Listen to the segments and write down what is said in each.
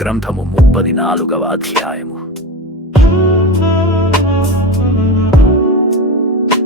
గ్రంథము 34వ అధ్యాయము.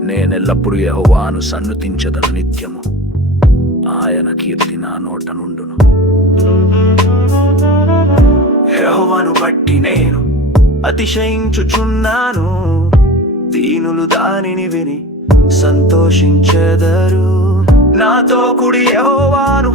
నేనెల్లప్పుడు యెహోవాను సన్నుతించెదను నిత్యము, ఆయన కీర్తి నా నోట నుండును. యెహోవాను బట్టి నేను అతిశయించుచున్నాను, దీనులు దానిని విని సంతోషించెదరు. నాతో కూడి యెహోవాను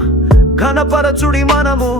ఘనపరచుడి, మనము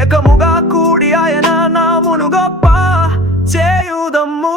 ఏకముగా కూడి ఆయన నామమును గొప్ప చేయుదము.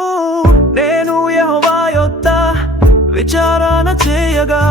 నేను యెహోవా యొద్ద విచారణ చేయగా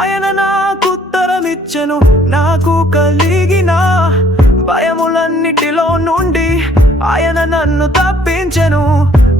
ఆయన నాకు ఉత్తరమిచ్చెను. నాకు కలిగిన భయములన్నిటిలో నుండి ఆయన నన్ను తప్పించెను.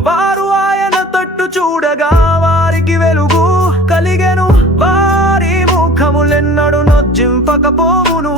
వారు ఆయన తట్టు చూడగా వారికి వెలుగు కలిగెను, వారి ముఖములెన్నడు నొజ్జింపకపోవును.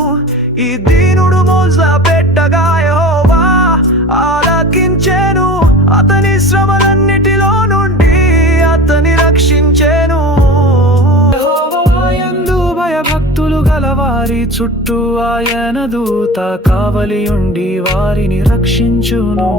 ఈ దీనుడు మోజ పెట్టగా యెహోవా ఆలకించెను, అతని శ్రమలన్నిటిలో నుండి అతని రక్షించెను. యెహోవా యందు భయభక్తులు గలవారి చుట్టూ ఆయన దూత కావలియుండి వారిని రక్షించును.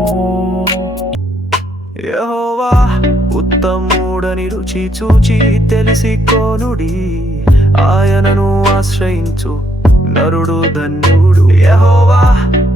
యెహోవా ఉత్తముడని రుచి చూచి తెలిసికోనుడి, ఆయనను ఆశ్రయించు నరుడు ధన్యుడు. యెహోవా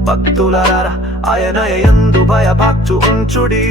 భక్తులారా, ఆయన యందు భయభక్తు ఉంచుడి.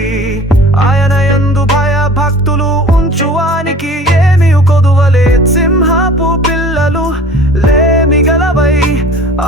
ఆయన యందు భయభక్తులు ఉంచువానికి ఏమి కొదువలే. సింహపు పిల్లలు లేమి గలవై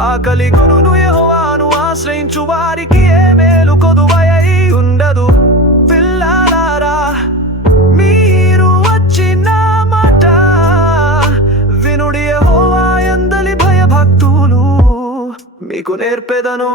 ఆకలి కొనును, యెహోవాను ఆశ్రయించు వారికి ఏ మేలు కొదువై ఉండదు. పిల్లలారా, మీరు వచ్చిన మాట వినుడి, యెహోవా యందలి భయభక్తులు మీకు నేర్పెదను.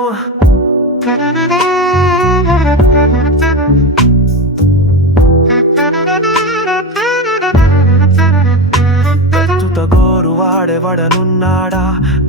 బ్రతుకగోరు వాడెవడనున్నాడా,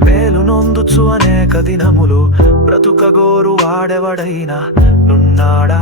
మేలు నొందుచు అనేక దినములు బ్రతుకగోరు వాడెవడైనా నున్నాడా.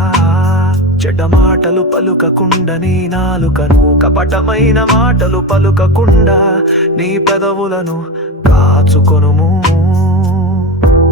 చెడ్డ మాటలు పలుకకుండా నీ నాలుకను, కపటమైన మాటలు పలుకకుండా నీ పెదవులను కాచుకొనుము.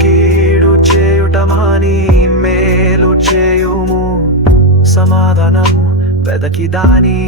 కీడు చేయుట మాని మేలు చేయుము, సమాధానము వెదకి దాని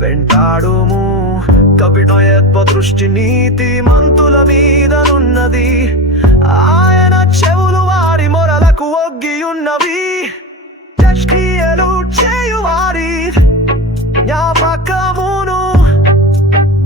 వెంటాడుము. కవిడయత్వ దృష్టి నీతి మంతుల మీదనున్నది, ఆయన చెవులు వారి మొరలకు ఒగ్గియున్నవి. క్రియలు చేయువారి జ్ఞాపకమును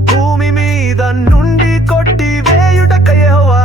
భూమి మీద నుండి కొట్టి వేయుటక యెహోవా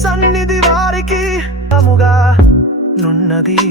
సన్నిధి వారికి తముగా నున్నది.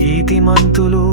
నీతిమంతులు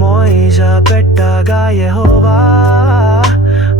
మోయిజ పెట్టగా యెహోవా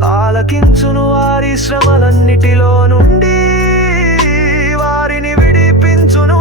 ఆలకించును, వారి శ్రమలన్నిటిలో నుండి వారిని విడిపించును.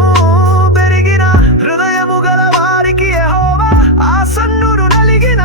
పెరిగిన హృదయము గల వారికి యెహోవా ఆసన్నుడు, నలిగిన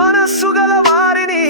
మనస్సు గల వారిని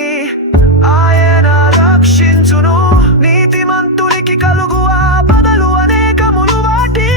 ఆయన రక్షించును. నీతిమంతునికి కలుగు ఆపదలు అనేకములు, వాటి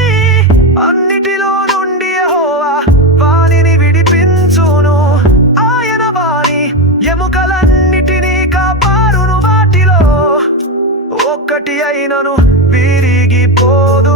అన్నిటిలో నుండి యెహోవా వానిని విడిపించును. ఆయన వాని ఎముకలన్నిటినీ కాపాడును, వాటిలో ఒక్కటి అయినను విరిగిపోదు.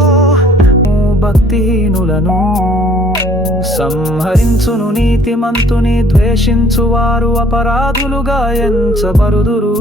భక్తిహీనులను సంహరించును, నీతిమంతుని ద్వేషించు వారు అపరాధులుగా ఎంచబడుదురు.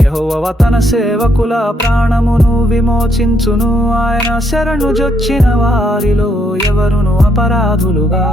యెహోవా తన సేవకుల ప్రాణమును విమోచించును, ఆయన శరణు జొచ్చిన వారిలో ఎవరును అపరాధులుగా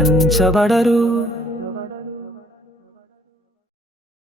ఎంచబడరు.